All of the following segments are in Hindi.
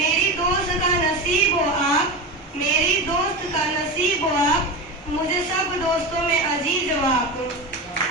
मेरी दोस्त का नसीब हो आप, मेरी दोस्त का नसीब हो आप, मुझे सब दोस्तों में अजीज हो आप।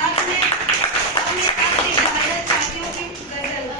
अपने साथियों की गजल।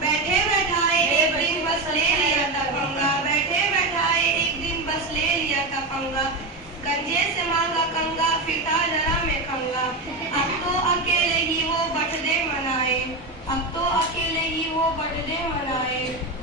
बैठे बैठाए एक दिन बस ले लिया था पंगा, बैठे बैठाए एक दिन बस ले लिया था पंगा, गंजे से मांगा कंगा फिर था जरा में खंगा। अब तो अकेले ही वो बर्थडे मनाए, अब तो अकेले ही वो बर्थडे मनाए,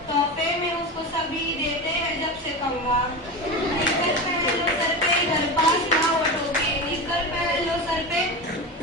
तोहफे में उसको सभी देते हैं जब से कंगा। निकर पहन लो सर पे घर पास ना हो टोपी, निकर पहन लो सर पे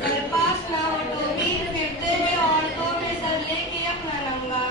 घर पास ना हो टोपी, फिरते हुए औरतों में सर लेके अपना नंगा।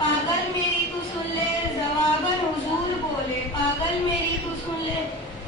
पागल मेरी तू सुन ले जवाबन हुजूर बोले, पागल मेरी तू सुन ले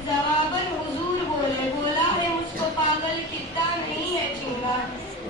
जवाबन हुजूर बोले, बोला है मुझको पागल कितना नहीं है चिंगा।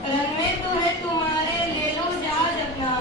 रन में तो है तुम्हारे ले लो जहाज अपना,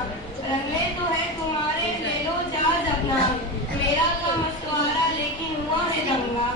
रन में तो है तुम्हारे ले लो जहाज अपना, मेरा था मशवरा लेकिन हुआ है दंगा।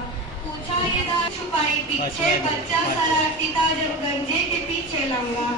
पूछा ये दार छुपाई पीछे बच्चा शरारती था जब गंजे के पीछे लंगा।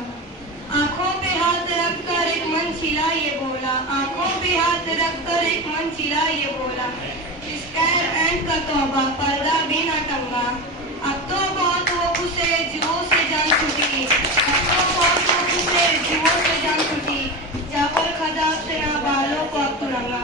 आंखों पे हाथ रखकर एक मन छिला ये बोला, आंखों पे हाथ रखकर एक मन छिला ये बोला, स्कैर एंड का तौबा पर्दा भी न टंगा। अब तो बहुत वो उसे जुओं से जान छुटी, अब तो बहुत वो उसे जुओं से जान छुटी, जाफर खजाब से ना बालों को अब तुरंगा।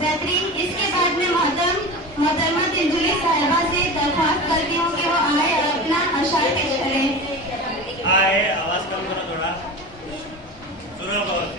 बेहतरीन। इसके बाद में मोहतरमा तिलजुली साहिबा से दरख्वास्त करती हूँ कि वो आए और अपना अशार पेश करें। आए, आवाज कम करो थोड़ा, सुनो बहुत।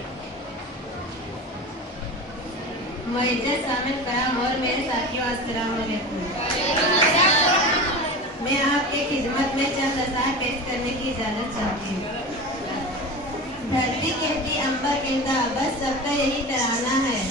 मुअज़्ज़ज़ सामिन कराम और मेरे साथियों, अस्सलाम वालेकुम। मैं आपके खिदमत में चंद अशार पेश करने की इजाजत चाहती हूँ। धरती कहती अंबर कहता बस सबका यही तराना है,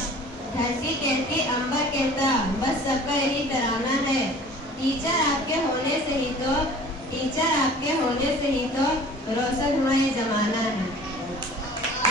धरती कहती अंबर कहता बस सबका यही तराना है, टीचर आपके होने से ही तो, टीचर आपके होने से ही तो रोशन हुआ ये जमाना है।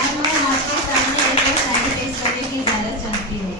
अब मैं आपके सामने एक और शायरी पेश करने की इजाजत चाहती हूँ।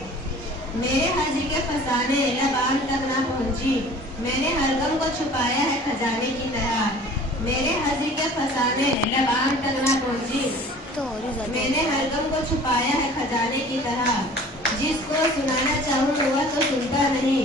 मेरे हर्ज के फसाने लबान तक ना पहुँची, मैंने हर गम को छुपाया है खजाने की तरह, मेरे हर्ज के फसाने लबान तक ना पहुँची, मैंने हर गम को छुपाया है खजाने की तरह, जिसको सुनाना चाहूँ वह तो सुनता नहीं,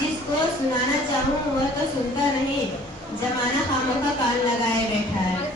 जिसको सुनाना चाहूँ वह तो सुनता नहीं, जमाना खामों का कान लगाए बैठा है।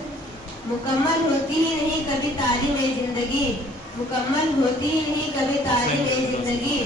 मुकम्मल होती ही नहीं कभी तालीम ए जिंदगी, मुकम्मल होती ही नहीं कभी तालीम ए जिंदगी,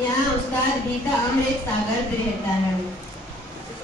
यहाँ उस्ताद बीता अम्र एक सागर पे रहता है।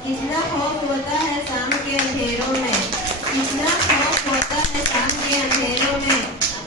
कितना खौफ होता है शाम के अंधेरों में, कितना खौफ होता है शाम के अंधेरों में,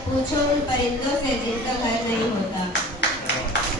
पूछो उन परिंदों से जिनका घर नहीं होता।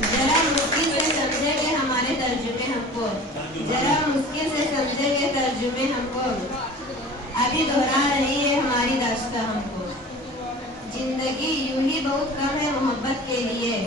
जरा मुश्किल से समझेंगे हमारे तर्जुमे हमको, जरा मुश्किल से समझेंगे तर्जुमे हमको, अभी दोहरा रही है हमारी दास्तां हमको। जिंदगी यूं ही बहुत कम है मोहब्बत के लिए,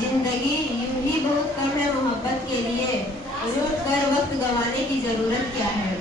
जिंदगी यूं ही बहुत कम है मोहब्बत के लिए, रुक कर वक्त गंवाने की जरूरत क्या है।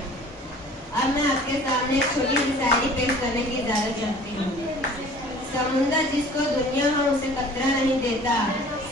अब मैं आपके सामने एक छोटी सी शायरी पेश करने की इजाजत चाहती हूँ। समुंदर जिसको दुनिया हो उसे कतरा नहीं देता,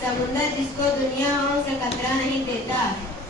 समुंदर जिसको दुनिया हो उसे कतरा नहीं देता,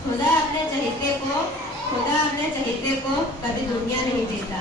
खुदा अपने चहेते को, खुदा अपने चहेते को कभी दुनिया नहीं देता।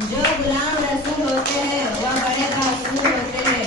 जो गुलाम रसूल होते हैं वह बड़े बासूल होते हैं,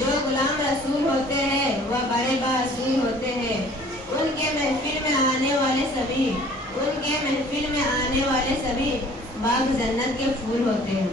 जो गुलाम रसूल होते हैं वह बड़े बासूल होते हैं, उनके महफिल में आने वाले सभी, उनके महफिल में आने वाले सभी बाग जन्नत के फूल होते हैं।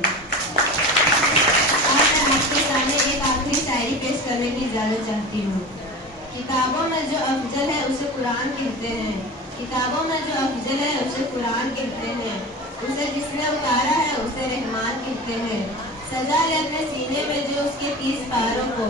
आज मैं आपके सामने एक आखिरी शायरी पेश करने की इजाजत चाहती हूँ। किताबों में जो अफजल है उसे कुरान कहते हैं, किताबों में जो अफजल है उसे कुरान कहते हैं, उसे जिसने उतारा है उसे रहमान कहते हैं। सजा ले अपने सीने में जो उसके 30 पारों को,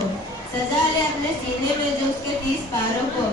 सजा ले अपने सीने में जो उसके 30 पारों को,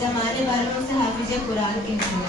जमाने वालों उसे हाफिज कुरान कहते हैं।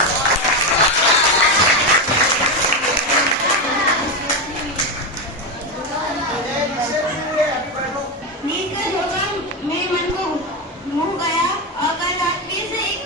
नींद का धोखा मेरे मन को मुँह गया और कल रात फिर से एक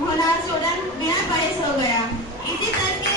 होनहार स्टूडेंट बिना पढ़े सो गया। इसी तरह के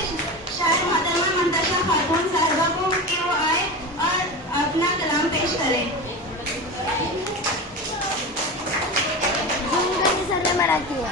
शायद मोहतरमा मुंतशा खातून साहिबा को कि वो आए और अपना कलाम पेश करें। सर ने मना किया।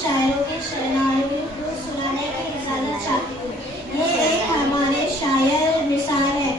शायरों के शनारे को सुनाने की इजाज़त चाहती हूँ। ये एक हमारे शायर मिसाल है।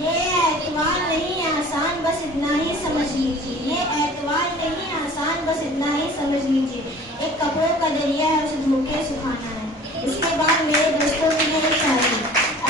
ये एतवार नहीं आसान, बस इतना ही समझ लीजिए। ये एतवार नहीं आसान, बस इतना ही समझ लीजिए। एक कपड़ों का दरिया है, उसे धो के सुखाना है। इसके बाद मेरे दोस्तों के लिए शायरी।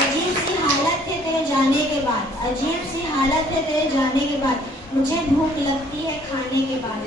अजीब सी हालत है तेरे जाने के बाद, अजीब सी हालत है तेरे जाने के बाद, मुझे भूख लगती है खाने के बाद।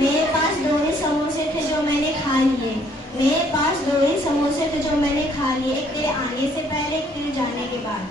मेरे पास 2 ही समोसे थे जो मैंने खा लिए, मेरे पास 2 ही समोसे थे जो मैंने खा लिए, एक तेरे आने से पहले, एक तेरे जाने के बाद।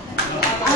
और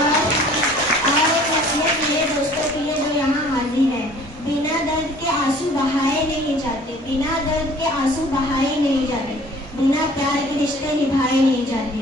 एक नसीहत मेरे दोस्तों के लिए जो यहाँ हाजिर है। बिना दर्द के आंसू बहाए नहीं जाते, बिना दर्द के आंसू बहाए नहीं जाते, बिना प्यार के रिश्ते निभाए नहीं जाते।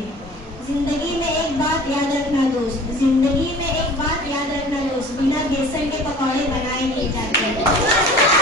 जिंदगी में एक बात याद रखना दोस्त, जिंदगी में एक बात याद रखना दोस्त, बिना बेसन के पकौड़े बनाए नहीं जाते।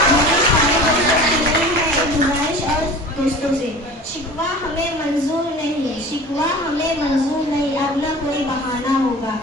मेरे सारे दोस्तों के लिए है एक गुजारिश और दोस्तों से, शिकवा हमें मंजूर नहीं है, शिकवा हमें मंजूर नहीं, अब ना कोई बहाना होगा।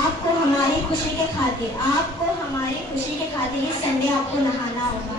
आपको हमारी खुशी के खातिर, आपको हमारी खुशी के खातिर इस संडे आपको नहाना होगा।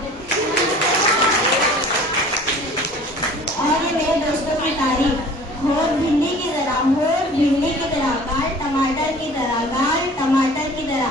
और ये मेरे दोस्तों की तारीफ, होर भिंडी की तरह, होर भिंडी की तरह, गाल टमाटर की तरह, गाल टमाटर की तरह,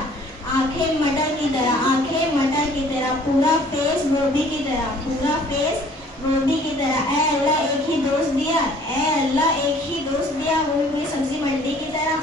आंखें मटर की तरह, आंखें मटर की तरह, पूरा फेस गोभी की तरह, पूरा फेस गोभी की तरह। ऐ अल्लाह एक ही दोस्त दिया, ऐ अल्लाह एक ही दोस्त दिया, वो भी सब्जी मंडी की तरह।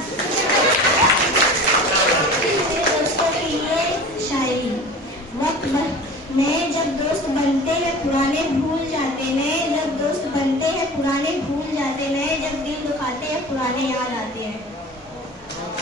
दोस्तों के लिए शायरी। वक्त नए जब दोस्त बनते हैं पुराने भूल जाते, नए जब दोस्त बनते हैं पुराने भूल जाते, नए जब दिल दुखाते हैं पुराने याद आते हैं।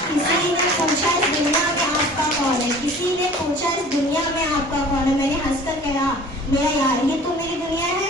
किसी ने पूछा इस दुनिया में आपका कौन है, किसी ने पूछा इस दुनिया में आपका कौन है, मैंने हंसकर कहा मेरा यार ये तो मेरी दुनिया है।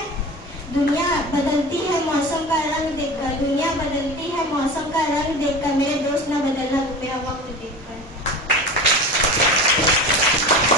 दुनिया बदलती है मौसम का रंग देखकर, दुनिया बदलती है मौसम का रंग देखकर, मेरे दोस्त ना बदलना तुम मेरा वक्त देखकर।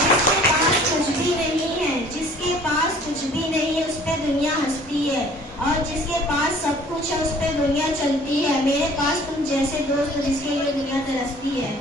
जिसके पास कुछ भी नहीं है, जिसके पास कुछ भी नहीं है, उस पे दुनिया हंसती है, और जिसके पास सब कुछ है उस पे दुनिया चलती है। मेरे पास तुम जैसे दोस्त जिसके लिए दुनिया तरसती है।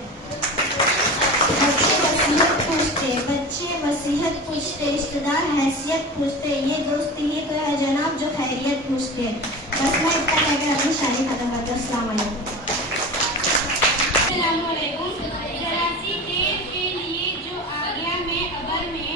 बच्चे वसीयत पूछते, बच्चे वसीयत पूछते, रिश्तेदार हैसियत पूछते, ये दोस्ती ही तो है जनाब जो खैरियत पूछते। बस मैं इतना कहकर अपनी शायरी खत्म करती हूं। अस्सलाम वालेकुम। जरा सी देर के लिए जो आ गया मैं अबर में,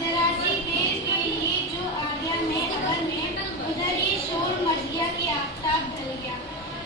जरा सी देर के लिए जो आ गया मैं अबर में, उधर ये शोर मच गया कि आफताब ढल गया।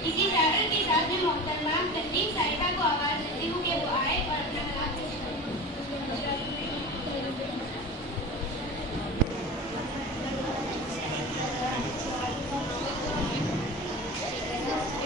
इसी शायर के साथ में मोहतरमा तस्लीम साहिबा को आवाज देती हूँ कि वो आए और अपना कलाम पेश करें।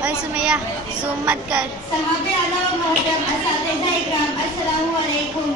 और सुमैया ज़ूम मत कर। सहाबे आला व मोहतरम असातिज़ा इकराम, अस्सलामु अलैकुम।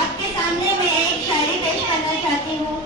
आपके सामने मैं एक शायरी पेश करना चाहती हूँ।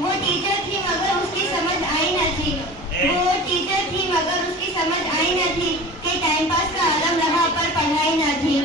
वो टीचर थी मगर उसकी समझ आई न थी, वो टीचर थी मगर उसकी समझ आई न थी, कि टाइम पास का आलम रहा पर पढ़ाई न थी।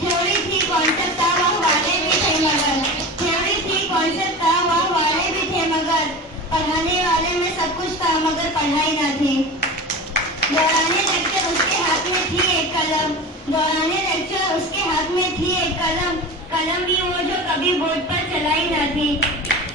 थ्योरी थी कॉन्सेप्ट था वह वाले भी थे मगर, थ्योरी थी कॉन्सेप्ट था वह वाले भी थे मगर, पढ़ाने वाले में सब कुछ था मगर पढ़ाई न थी। दौराने लेक्चर उसके हाथ में थी एक कलम, दौराने लेक्चर उसके हाथ में थी एक कलम, कलम भी वो जो कभी बोर्ड पर चलाई न थी।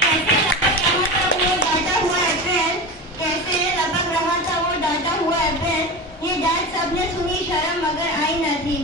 कैसे लपक रहा था वो डांटा हुआ अप्रैल, कैसे लपक रहा था वो डांटा हुआ अप्रैल, ये डांट सबने सुनी शर्म मगर आई न थी।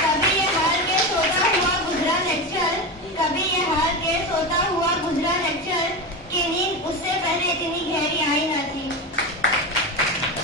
कभी ये हार के सोता हुआ गुजरा लेक्चर, कभी ये हार के सोता हुआ गुजरा लेक्चर, कि नींद उससे पहले इतनी गहरी आई न थी।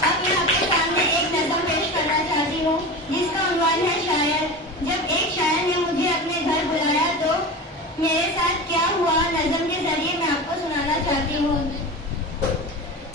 अब मैं आपके सामने एक नज़म पेश करना चाहती हूँ जिसका उन्वान है शायर। जब एक शायर ने मुझे अपने घर बुलाया तो मेरे साथ क्या हुआ नज़म के जरिए मैं आपको सुनाना चाहती हूँ।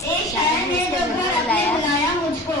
एक शायर ने जो घर अपने बुलाया मुझको,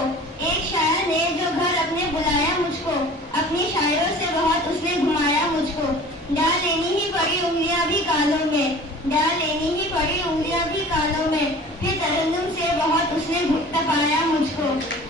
एक शायर ने जो घर अपने बुलाया मुझको, अपनी शायरों से बहुत उसने घुमाया मुझको। डाल लेनी ही पड़ी उंगलियां भी कानों में, डाल लेनी ही पड़ी उंगलियां भी कानों में, फिर तरन्नुम से बहुत उसने तपाया मुझको।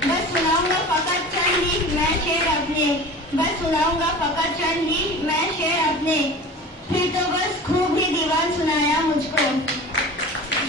बस सुनाऊंगा फकत चंद ही मैं शेर अपने, बस सुनाऊंगा फकत चंद ही मैं शेर अपने, फिर तो बस खूब ही दीवान सुनाया मुझको।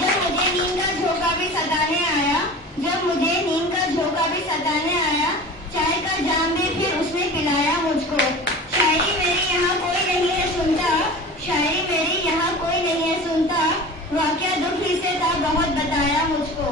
जब मुझे नींद का झोंका भी सताने आया, जब मुझे नींद का झोंका भी सताने आया, चाय का जाम भी फिर उसने पिलाया मुझको। शायरी मेरी यहाँ कोई नहीं है सुनता, शायरी मेरी यहाँ कोई नहीं है सुनता, वाक़या दुख ही से था था बहुत बताया मुझको।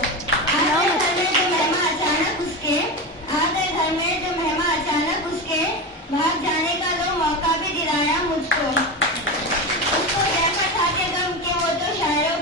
आ गए घर में जो मेहमान अचानक उसके भाग जाने का लो मौका भी दिलाया मुझको। उसको जैफर था के गम के वो तो शायरों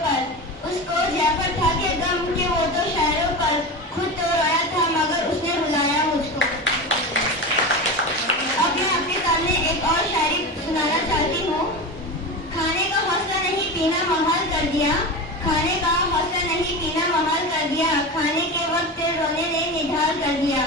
पर खुद तो रोया था मगर उसने रुलाया मुझको। अब मैं आपके सामने एक और शायरी सुनाना चाहती हूँ। खाने का हौसला नहीं पीना महल कर दिया, खाने का हौसला नहीं पीना महल कर दिया, खाने के वक्त रोने ने निढाल कर दिया।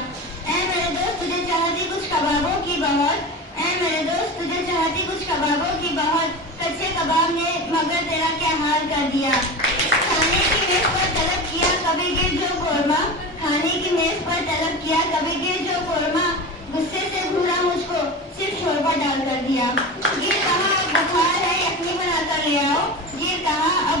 ऐ मेरे दोस्त तुझे चाहती कुछ कबाबों की बहुत, ऐ मेरे दोस्त तुझे चाहती कुछ कबाबों की बहुत, कच्चे कबाब ने मगर तेरा क्या हाल कर दिया। खाने की मेज पर तलब किया कभी गिर जो कोरमा, खाने की मेज पर तलब किया कभी गिर जो कोरमा, गुस्से से घूरा मुझको सिर्फ शोरबा डाल कर दिया। गिर कहा अब बुखार है यखनी बना कर ले आओ, गिर कहा अब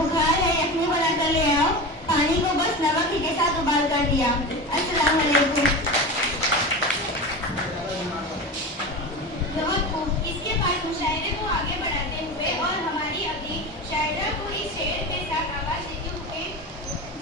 बुखार है यखनी बना कर ले आओ, पानी को बस नमक ही के साथ उबाल कर दिया। अस्सलाम वालेकुम। बहुत खूब। इसके बाद मुशायरे को आगे बढ़ाते हुए और हमारी अगली शायरा को इस शेर के साथ आवाज देते हुए,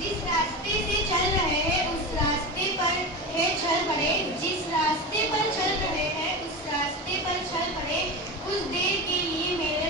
जिस रास्ते से चल रहे हैं उस रास्ते पर है चल पड़े, जिस रास्ते पर चल रहे हैं उस रास्ते पर चल पड़े, कुछ देर के लिए मेरे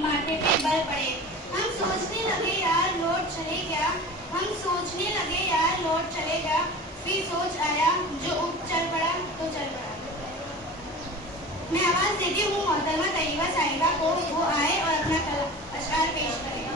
माथे पे बल पड़े। हम सोचने लगे यार लौट चले क्या, हम सोचने लगे यार लौट चलेगा, फिर सोच आया जो उठ चल पड़ा तो चल पड़ा। मैं आवाज देती हूँ मोहतरमा तैयबा साहिबा को, वो आए और अपना अशआर पेश करें।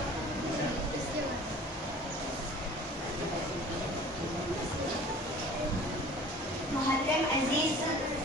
मोहतरम अजीज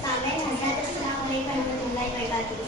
सामईन हज़रात, अस्सलाम वालेकुम रहमतुल्लाहि व बरकातुहू।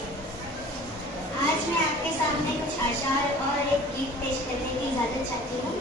आज मैं आपके सामने कुछ अशआर और एक गीत पेश करने की इजाज़त चाहती हूँ।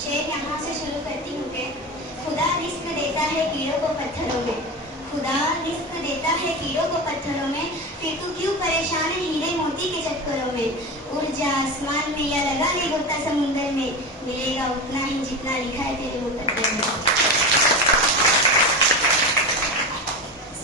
शेर यहाँ से शुरू करती हूँ कि खुदा रिस्क देता है कीड़ों को पत्थरों में, खुदा रिस्क देता है कीड़ों को पत्थरों में, फिर तू क्यों परेशान है हीरे मोती के चक्करों में। उड़ जा आसमान में या लगा ले गोता समुंदर में, मिलेगा उतना ही जितना लिखा है तेरे मुकद्दर में।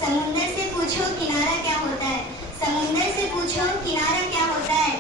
समुंदर से पूछो किनारा क्या होता है, समुंदर से पूछो किनारा क्या होता है,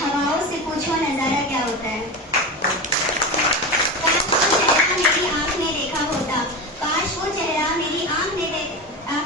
हवाओं से पूछो नजारा क्या होता है। काश वो चेहरा मेरी आंख ने देखा होता, काश वो चेहरा मेरी आंख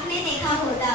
ने देखा होता,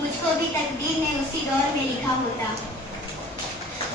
मुझको भी तकदीर ने उसी दौर में लिखा होता।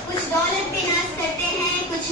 कुछ दौलत पे नाज करते हैं, कुछ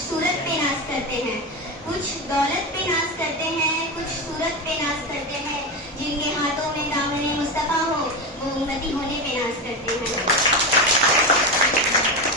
सूरत पे नाज करते हैं, कुछ दौलत पे नाज करते हैं, कुछ सूरत पे नाज करते हैं, जिनके हाथों में दामने मुस्तफा हो वो उम्मती होने पे नाज करते हैं।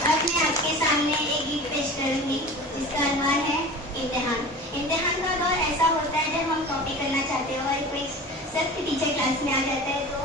अब मैं आपके सामने एक गीत पेश करूंगी जिसका अनवान है इम्तिहान। इम्तिहान का दौर ऐसा होता है जब हम कॉपी करना चाहते हो और कोई सख्त टीचर क्लास में आ जाता है, तो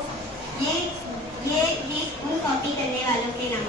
ये गीत उन कॉपी करने वालों के नाम।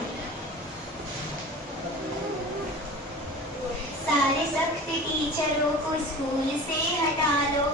सारे सख्त टीचरों को स्कूल से हटा लो,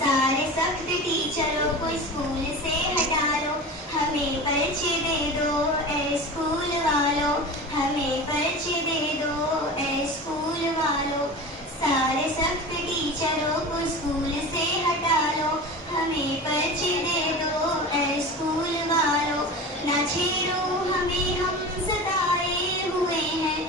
सारे सख्त टीचरों को स्कूल से हटा लो, हमें पर्चे दे दो ए स्कूल वालों, हमें पर्चे दे दो ए स्कूल वालों। सारे सख्त टीचरों को स्कूल से हटा लो, हमें पर्चे दे दो ए स्कूल वालों। ना छेड़ो हमें हम सताए हुए हैं,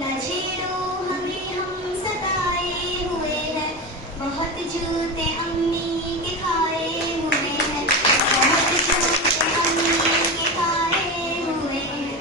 ना छेड़ो हमें हम सताए हुए हैं, बहुत जूते अम्मी के खाए हुए हैं, बहुत जूते अम्मी के खाए हुए हैं।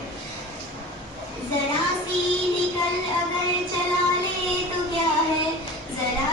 जरा सी निकल अगर चला ले तो क्या है, जरा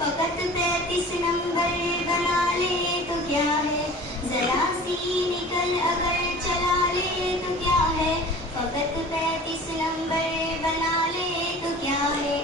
फकत 35 नंबर बना ले तो क्या है, जरा सी निकल अगर चला ले तो क्या है, फकत 35 नंबर बना ले तो क्या है।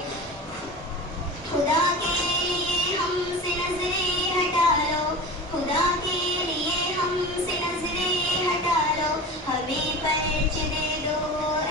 खुदा के लिए हमसे नजरें हटा लो, खुदा के लिए हमसे नजरें हटा लो, हमें पर्चे दे दो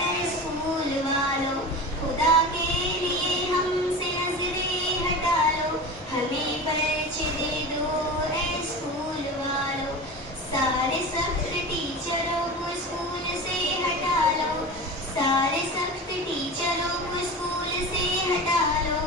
ए स्कूल वालों। खुदा के लिए हमसे नजरें हटा लो, हमें पर्चे दे दो ए स्कूल वालों। सारे सख्त टीचरों को स्कूल से हटा लो, सारे सख्त टीचरों को स्कूल से हटा लो।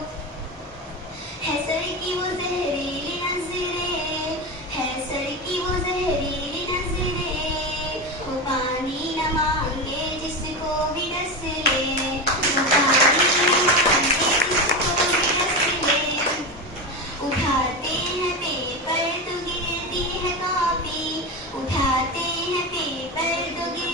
है सर की वो जहरीली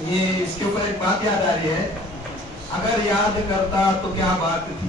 ये इसके ऊपर एक बात याद आ रही है, अगर याद करता तो क्या बात थी,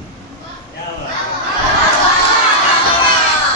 क्या बात?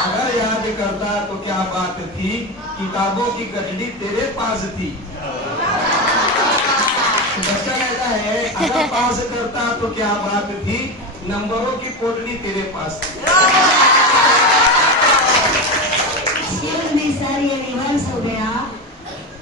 अगर याद करता तो क्या बात थी, किताबों की गठड़ी तेरे पास थी। तो बच्चा कहता है अगर पास करता तो क्या बात थी, नंबरों की पोटली तेरे पास थी। सर ये रिवर्स हो गया।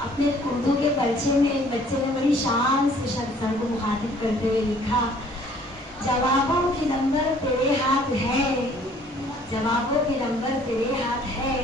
अपने उर्दू के परिचय में एक बच्चे ने बड़ी शान से सर को मुखातिब करते हुए लिखा, जवाबों के नंबर तेरे हाथ है, जवाबों के नंबर तेरे हाथ है,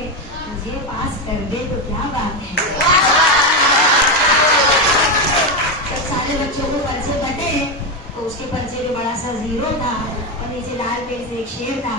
मुझे पास कर दे तो क्या बात है। जब सारे बच्चों को परिचय बटे तो उसके परिचय में बड़ा सा जीरो था और नीचे लाल पेन से एक शेर था,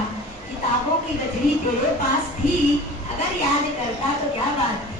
किताबों की गठड़ी तेरे पास थी, अगर याद करता तो क्या बात थी।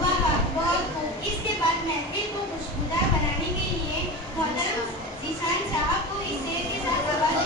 वाह, बहुत खूब। इसके बाद महफिल को खुशबूदार बनाने के लिए मोहतरम जीशान साहब को इस शेर के साथ आवाज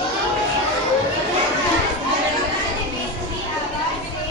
बेसुरी आवाज से,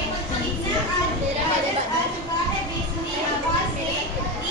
इतना आवाज आ चुका है बेसुरी आवाज से,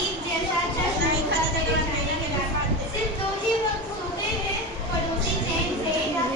ईद जैसा जश्न होता तेरे जाने के बाद। सिर्फ दो ही वक्त सोते हैं पड़ोसी चैन से,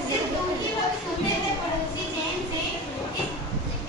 सिर्फ दो ही वक्त सोते हैं पड़ोसी चैन से,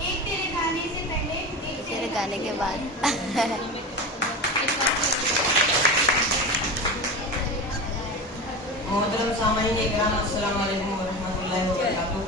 एक तेरे गाने से पहले एक तेरे गाने के बाद। मोहतरम सामाईन इकराम, अस्सलाम वालेकुम वरहमतुल्लाहि वबरकातुहू।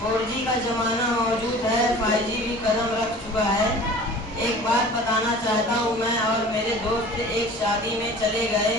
4G का जमाना मौजूद है, 5G भी कदम रख चुका है। एक बात बताना चाहता हूँ, मैं और मेरे दोस्त एक शादी में चले गए।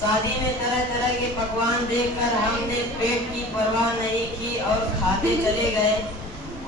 शादी में तरह तरह के पकवान देखकर हमने पेट की परवाह नहीं की और खाते चले गए।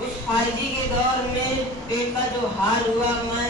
उस 5G के दौर में पेट का जो हाल हुआ मैं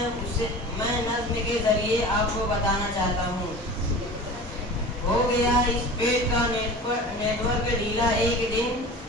नज्म के जरिए आपको बताना चाहता हूँ। हो गया इस पेट का नेटवर्क ढीला एक दिन,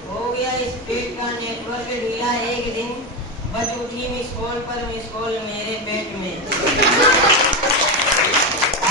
हो गया इस पेट का नेटवर्क ढीला एक दिन, बज उठी मिस कॉल पर मिस कॉल मेरे पेट में।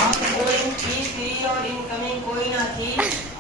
आउटगोइंग थी फ्री और इनकमिंग कोई ना थी,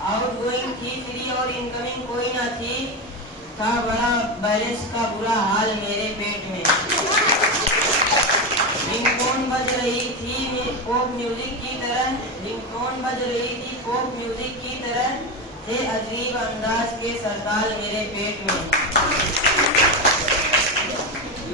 आउटगोइंग थी फ्री और इनकमिंग कोई ना थी, था बड़ा बैलेंस का बुरा हाल मेरे पेट में। रिंगटोन बज रही थी पॉप म्यूजिक की तरह, रिंगटोन बज रही थी पॉप म्यूजिक की तरह, थे अजीब अंदाज के सरताल मेरे पेट में।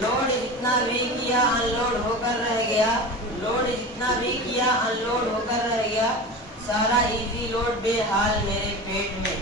लोड जितना भी किया अनलोड होकर रह गया, लोड जितना भी किया अनलोड होकर रह गया, सारा इजी लोड बेहाल मेरे पेट में।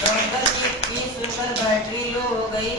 डॉक्टर की फीस सुनकर बैटरी लो हो गई,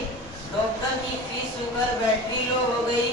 डॉक्टर की फीस सुनकर बैटरी लो हो गई,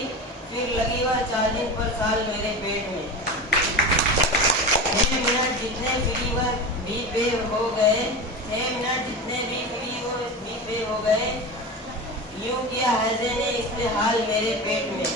फिर लगी वह चार्जिंग पर साल मेरे पेट में। 6 मिनट जितने फ्री वह भी पे हो गए, 6 मिनट जितने भी फ्री वो भी पे हो गए, यूं किया हैजे ने इस्तेहाल मेरे पेट में।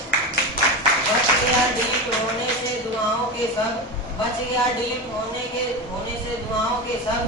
बच गया डिलीट होने से दुआओं के सब, बच गया डिलीट होने से दुआओं के सब,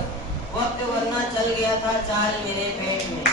वक्त वरना चल गया था चाल मेरे पेट में।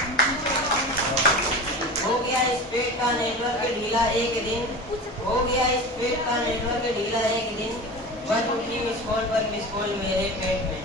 हो गया इस पेट का नेटवर्क ढीला एक दिन, हो गया इस पेट का नेटवर्क ढीला एक दिन, बज उठी मिस कॉल पर मिस कॉल मेरे पेट में।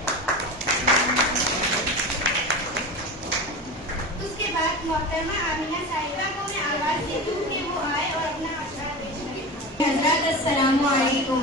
उसके बाद मोहतरमा आमिना साहिबा को मैं आवाज देती हूँ कि वो आए और अपना अशआर पेश करें। हज़रात अस्सलामु अलैकुम।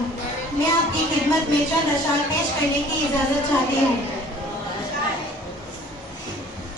मैं आपकी खिदमत में चंद अशआर पेश करने की इजाजत चाहती हूँ।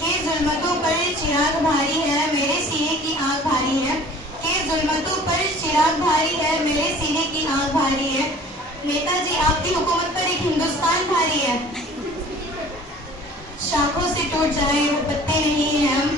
के जुल्मतों पर चिराग भारी है, मेरे सीने की आग भारी है, के जुल्मतों पर चिराग भारी है, मेरे सीने की आग भारी है, नेताजी आपकी हुकूमत पर एक हिंदुस्तान भारी है। शाखों से टूट जाए वो पत्ते नहीं है हम,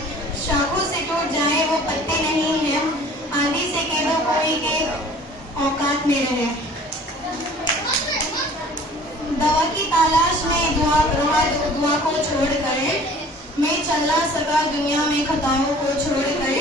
शाखों से टूट जाए वो पत्ते नहीं है हम, आंधी से कह दो कोई के औकात में रहे। दवा की तलाश में दुआ को छोड़कर मैं चल ना सका दुनिया में खताओं को छोड़कर,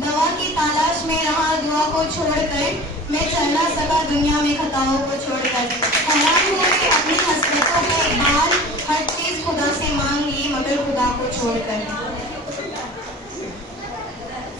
दवा की तलाश में रहा दुआ को छोड़कर, मैं चल ना सका दुनिया में खताओं को छोड़कर। हैरान हुए अपनी हसरतों के इकबाल, हर चीज खुदा से मांग ली मगर खुदा को छोड़कर।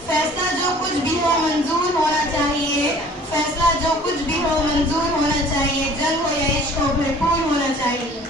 फैसला जो कुछ भी हो मंजूर होना चाहिए, फैसला जो कुछ भी हो मंजूर होना चाहिए, जंग हो या इश्क हो भरपूर होना चाहिए।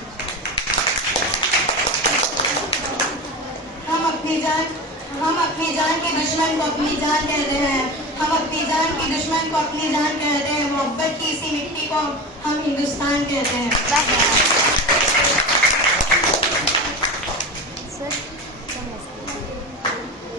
हम अपनी जान के दुश्मन को अपनी जान कहते हैं। हम अपनी जान की दुश्मन को अपनी जान कहते हैं। मोहब्बत की इसी मिट्टी को हम हिंदुस्तान कहते हैं।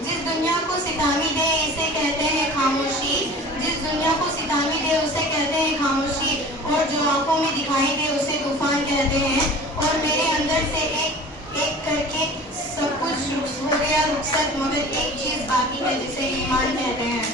जिस दुनिया को सितामी दे इसे कहते हैं खामोशी। जिस दुनिया को सितामी दे उसे कहते हैं खामोशी। और जो आंखों में दिखाई दे उसे तूफान कहते हैं। और मेरे अंदर से एक एक करके सब कुछ हो गया रुखसत, मगर एक चीज बाकी है जिसे ईमान कहते हैं।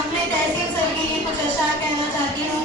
अपने तहसील सर के लिए कुछ अशआर कहना चाहती हूँ।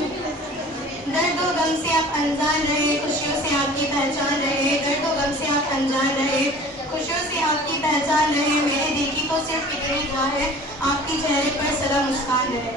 दर्द व गम से आप अनजान रहे, खुशियों से आपकी पहचान रहे। दर्द व गम से आप अनजान रहे, खुशियों से आपकी पहचान रहे। मेरे दिल की तो सिर्फ इतनी दुआ है, आपके चेहरे पर सदा मुस्कान रहे।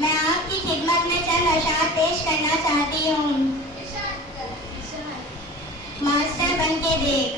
मैं आपकी खिदमत में चंद अशआर पेश करना चाहती हूँ। मास्टर बनके देख,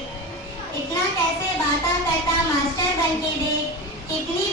इतना कैसे बातें करता मास्टर बनके देख। कितने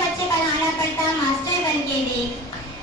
बच्चे पढ़ाना पड़ता मास्टर बनके देख।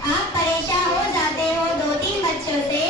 आप परेशान हो जाते हो 2-3 बच्चों से।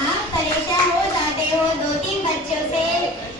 आप परेशान हो जाते हो 2-3 बच्चों से।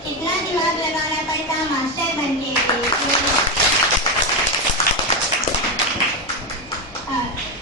कितना दिमाग लगाना पड़ता मास्टर बनके देख।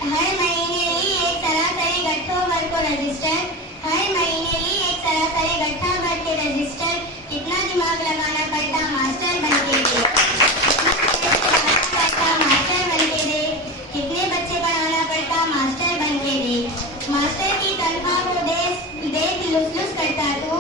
हर महीने ली एक सरासरी गट्ठों भर को रजिस्टर। हर महीने ली एक सरासरी गट्ठा भर के रजिस्टर। कितना दिमाग लगाना पड़ता मास्टर बनके देख। मास्टर बनके देख। कितने बच्चे पढ़ाना पड़ता मास्टर बनके देख। मास्टर की तनख्वाह को देख लुस करता तू।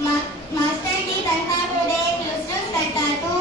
मास्टर की तनख्वाह को देख लुस करता तू।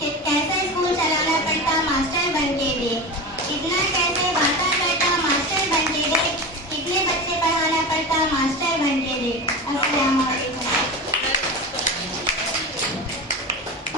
कैसे स्कूल चलाना पड़ता मास्टर बनके देख। कितना कैसे बातें करता मास्टर बनके देख। कितने बच्चे पढ़ाना पड़ता मास्टर बनके देख। अस्सलाम वालेकुम।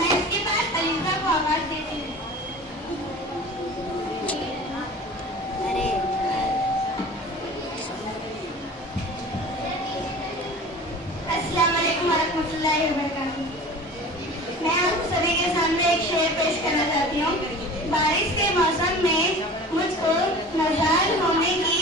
मैं इसके बाद अलीजा को आवाज देती हूँ। अस्सलाम वालेकुम वरहमतुल्लाहि वबरकातुहू। मैं आप सभी के सामने एक शेर पेश करना चाहती हूँ। बारिश के मौसम में मुझको नज़ार होने की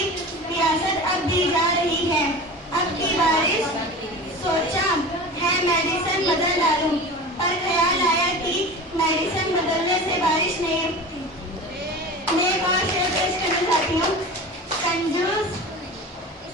रियासत अब दी जा रही है। अब की बारिश सोचा है मेडिसिन बदल डालूं, पर ख्याल आया कि मेडिसिन बदलने से बारिश नहीं रुकती। मैं एक और शेर पेश करना चाहती हूँ।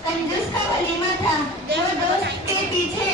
कंजूस का वलीमा था, वो दोस्त के पीछे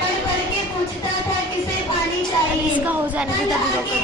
पढ़ के पूछता था किसे पानी चाहिए।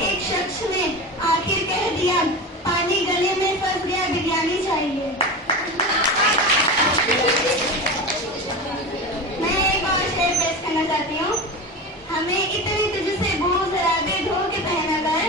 एक शख्स ने आखिर कह दिया पानी गले में फंस गया, बिरयानी चाहिए। मैं एक और शेर पेश करना चाहती हूँ। हमें इतनी तुझसे बू जराबे धो के पहना कर।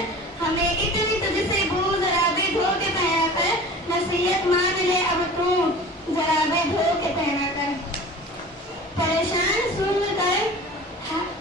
हमें इतनी तुझसे बू जराबे धो के पहना कर। नसीहत मान ले अब तू जराबे धो के पहना कर। परेशान सुन कर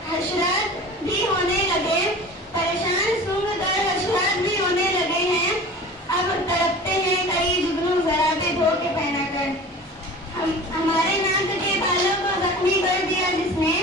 हशरात भी होने लगे। परेशान सुन कर हशरात भी होने लगे हैं। अब तड़पते हैं कई जुगनू जराबे धो के पहना कर। हमारे नाक के बालों को जख्मी कर दिया जिसने।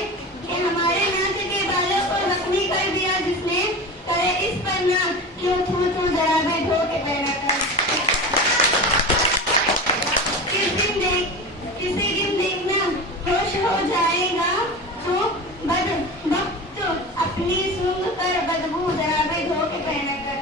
हमारे नाक के बालों को जख्मी कर दिया जिसने। करे इस पर ना क्यों थू जराबे धो के पहना कर। किसी दिन देखना होश हो जाएगा तो वक्त अपनी सूंघ कर बदबू जराबे धो के पहना कर।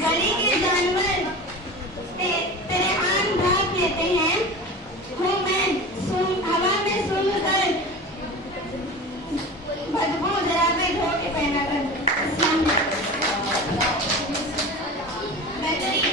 गली के जानवर तेरे आन भाग लेते हैं। हूँ मैं हवा में सूंघ कर बदबू जराबे धो के पहना कर।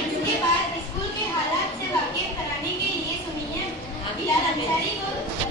इसके बाद स्कूल के हालात से वाकिफ कराने के लिए सुनिए बिलाल अंसारी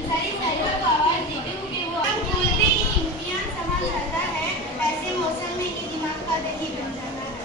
साहिबा को आवाज देते हुए कि वो बोलते ही इम्तिहान संभाल जाता है। ऐसे मौसम में ये दिमाग का दही बन जाता है।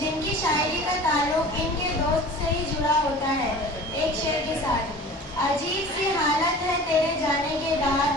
जिनकी शायरी का ताल्लुक इनके दोस्त से ही जुड़ा होता है। एक शेर के साथ। अजीब सी हालत है तेरे जाने के बाद,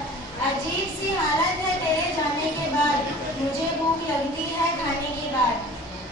अजीब सी हालत है तेरे जाने के बाद, मुझे भूख लगती है खाने के बाद।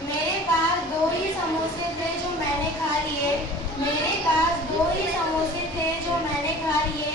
मेरे पास 2 ही समोसे थे जो मैंने खा लिए, मेरे पास 2 ही समोसे थे जो मैंने खा लिए,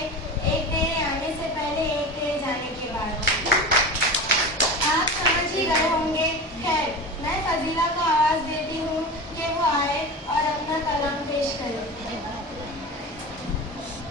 एक तेरे आने से पहले एक तेरे जाने के बाद। आप समझ ही गए होंगे। खैर, मैं फजीला को आवाज देती हूँ कि वो आए और अपना कलाम पेश करे।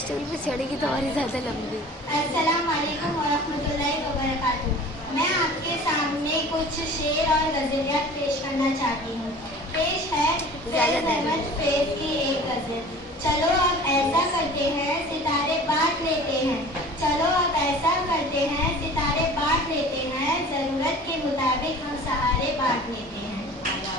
स्टोरी पे चढ़ेगी तो और ही ज्यादा लंबी। अस्सलाम वालेकुम वरहमतुल्लाहि वबरकातुहू। मैं आपके सामने कुछ शेर और गज़लियात पेश करना चाहती हूँ। पेश है फैज़ अहमद फैज़ की एक गज़ल। चलो अब ऐसा करते हैं सितारे बांट लेते हैं, चलो अब ऐसा करते हैं सितारे बांट लेते हैं, जरूरत के मुताबिक हम सहारे बांट लेते हैं।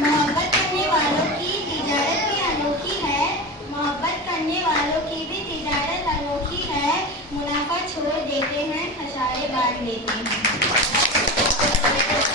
मोहब्बत करने वालों की तिजारत भी अनोखी है, मोहब्बत करने वालों की भी तिजारत अनोखी है, मुनाफा छोड़ देते हैं खसारे बांट लेते हैं।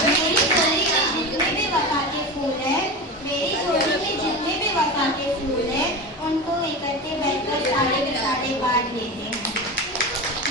मेरी झोली में जितने भी वफा के फूल है, मेरी झोली में जितने भी वफा के फूल है, उनको इकट्ठे बैठकर सारे के सारे बांट लेते हैं।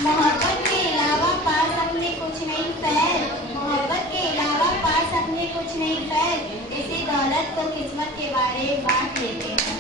मोहब्बत के अलावा पास अपने कुछ नहीं फैल, मोहब्बत के अलावा पास अपने कुछ नहीं फैल, इसी दौलत को किस्मत के बारे बांट लेते हैं।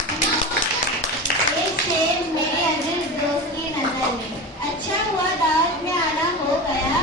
एक शेर मेरे अजीज दोस्त की नजर में। अच्छा हुआ दावत में आना हो गया,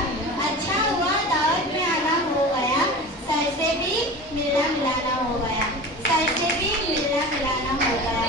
अच्छा हुआ दावत में आना हो गया, सर से भी मिलना मिलाना हो गया, सर से भी मिलना मिलाना हो गया।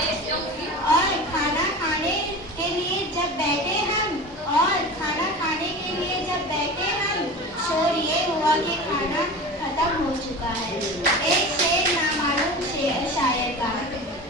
और खाना खाने के लिए जब बैठे हम, और खाना खाने के लिए जब बैठे हम, शोर ये हुआ कि खाना खत्म हो चुका है। एक शेर नामालूम शायर का।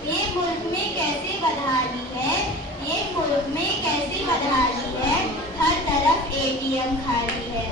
ये मुल्क में कैसी बदहाली है, ये मुल्क में कैसी बदहाली है, हर तरफ ATM खाली है,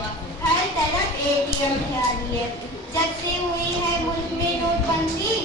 हर तरफ ATM खाली है। जब से हुई है मुल्क में नोटबंदी,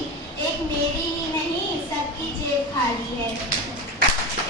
एक मेरी ही नहीं सबकी जेब खाली है।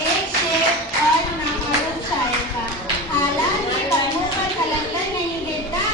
एक शेर और नामालूम शायर का। हालात के कदमों पर कलंदर नहीं गिरता,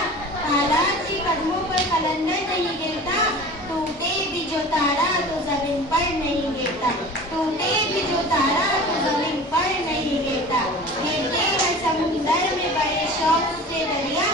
हालात के कदमों पर कलंदर नहीं गिरता, टूटे भी जो तारा तो जमीन पर नहीं गिरता, टूटे भी जो तारा तो जमीन पर नहीं गिरता। गिरते हैं समुंदर में बड़े शौक से दरिया,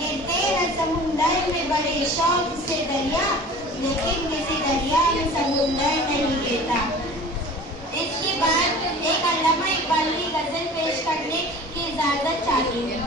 गिरते हैं समुंदर में बड़े शौक से दरिया, लेकिन किसी दरिया में समुंदर नहीं गिरता। इसके बाद एक अल्लामा इकबाल की गजल पेश करने की इजाजत चाहती हूँ।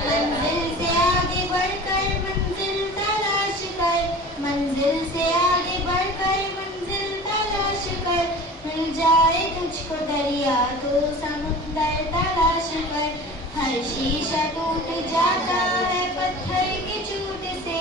मंजिल से आगे बढ़कर मंजिल तलाश कर, मंजिल से आगे बढ़कर मंजिल तलाश कर, मिल जाए तुझको दरिया तो समुंदर तलाश कर। हर शीशा टूट जाता है पत्थर की चोट से,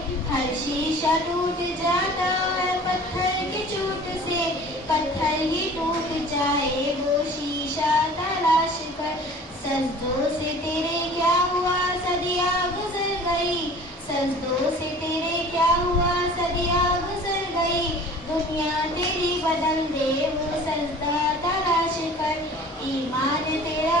हर शीशा टूट जाता है पत्थर की चोट से, पत्थर ही टूट जाए वो शीशा तलाश कर। सजदों से तेरे क्या हुआ सदियाँ गुजर गई, सजदों से तेरे क्या हुआ सदियाँ गुजर गई, दुनिया तेरी बदल दे वो सजदा तलाश कर। ईमान तेरा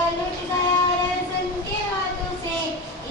लुट गया रज़न के हाथों से,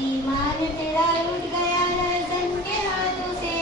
ईमान तेरा लुट गया रज़न के हाथों से,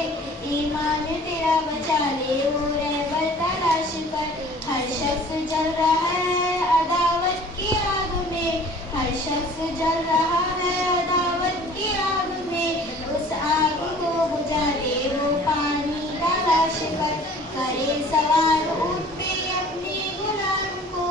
ईमान तेरा बचा ले वो रहबर तलाश कर। हर शख्स जल रहा है अदावत की आग में, हर शख्स जल रहा है अदावत की आग में, उस आग को बुझा दे वो पानी तलाश कर। करे सवार ऊँट पे अपने गुलाम को,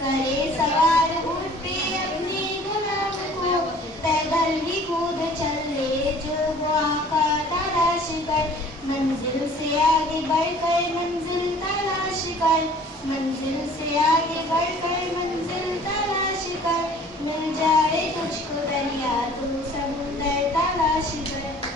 करे सवार ऊँट पे अपने गुलाम को, पैदल ही कूद चल ले जो वो आका तलाश कर। मंजिल से आगे बढ़कर मंजिल तलाश कर, मंजिल से आगे बढ़कर मंजिल तलाश कर, मिल जाए तुझको दरिया तो समुंदर तलाश कर।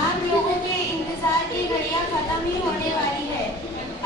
आप लोगों के इंतजार की घड़ियां खत्म ही होने वाली है।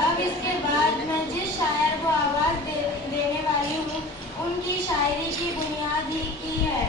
अब इसके बाद मैं जिस शायर को आवाज देने वाली हूँ, उनकी शायरी की बुनियाद ही की है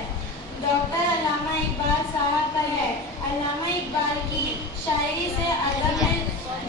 डॉक्टर अल्लामा इकबाल साहब पर है। अल्लामा इकबाल की शायरी से अदब में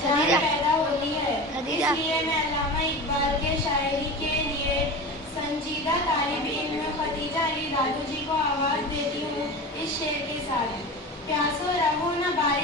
जान पैदा होती है, इसलिए मैं अल्लामा इकबाल के शायरी के लिए संजीदा तालिब इल्म खदीजा अली दादू जी को आवाज देती हूँ।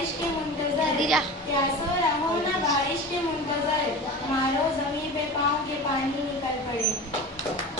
बारिश के मुंतजर, दीजा। प्यासो रहो ना बारिश के मुंतजर, मारो जमीन पे पाँव के पानी निकल पड़े।